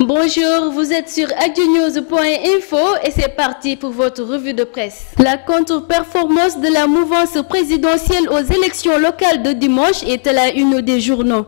Bonjour, vous êtes sur actunews.info et c'est parti pour votre revue de presse. La contre-performance de la mouvance présidentielle aux élections locales de dimanche est à la une des journaux.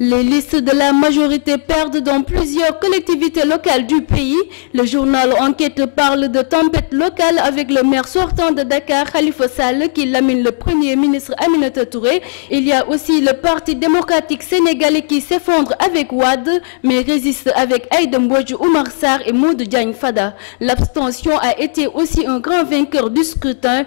Les listes de la majorité perdent dans plusieurs collectivités locales du pays. Le journal Enquête parle de tempête locale avec le maire sortant de Dakar, Khalifa Sall, qui lamine le premier ministre Aminata Touré. Il y a aussi le Parti démocratique sénégalais qui s'effondre avec Wade, mais résiste avec Aïda Mbodj, Oumar Sarr et Modou Diagne Fada. L'abstention a été aussi un grand vainqueur du scrutin,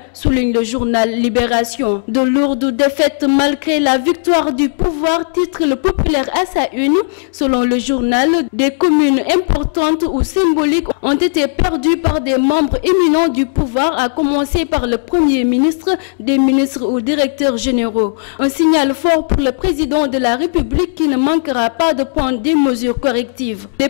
souligne le journal Libération. De lourdes défaites malgré la victoire du pouvoir, titre le populaire à sa une. Selon le journal, des communes importantes ou symboliques ont été perdues par des membres éminents du pouvoir, à commencer par le Premier ministre, des ministres ou directeurs généraux. Un signal fort pour le président de la République qui ne manquera pas de prendre des mesures correctives. Les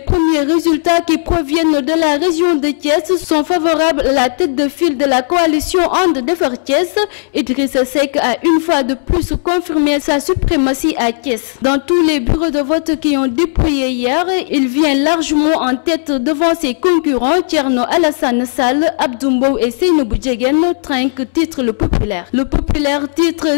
premiers résultats qui proviennent de la région de Thiès sont favorables à la tête de file de la coalition And Defar Thiès. Idrissa Seck a une fois de plus confirmé sa suprématie à Thiès. Dans tous les bureaux de vote qui ont dépouillé hier, il vient largement en tête devant ses concurrents Thierno Alassane Sall, Abdou Mbow et Seynabou Ndiéguène, trinque titre le populaire. Le populaire titre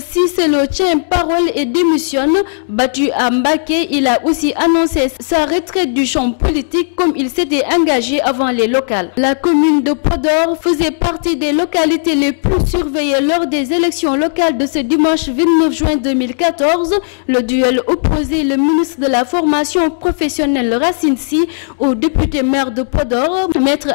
Cissé Lo tient parole et démissionne. Battu à Mbacké, il a aussi annoncé sa retraite du champ politique comme il s'était engagé avant les locales. La commune de Podor faisait partie des localités les plus surveillées lors des élections locales de ce dimanche 29 juin 2014. Le duel opposé le ministre de la formation professionnelle Racine Sy au député maire de Podor, maître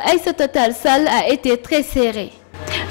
Aïssata Tall Sall, a été très serré.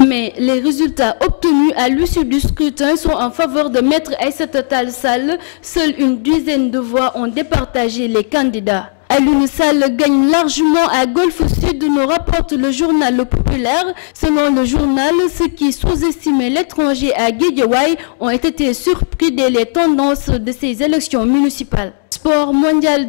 Mais les résultats obtenus à l'issue du scrutin sont en faveur de maître Aïssata Tall Sall. Seule une dizaine de voix ont départagé les candidats. Aliou Sall gagne largement à Golfe Sud, nous rapporte le journal Le Populaire. Selon le journal, ceux qui sous-estimaient l'étranger à Guédiawaye ont été surpris dès les tendances de ces élections municipales. Sport mondial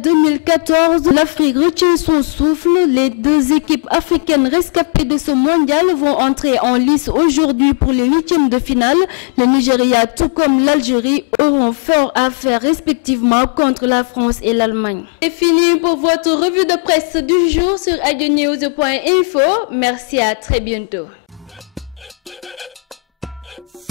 2014, l'Afrique retient son souffle. Les deux équipes africaines rescapées de ce mondial vont entrer en lice aujourd'hui pour les huitièmes de finale. Le Nigeria, tout comme l'Algérie, auront fort à faire respectivement contre la France et l'Allemagne. C'est fini pour votre revue de presse du jour sur actunews.info. Merci, à très bientôt.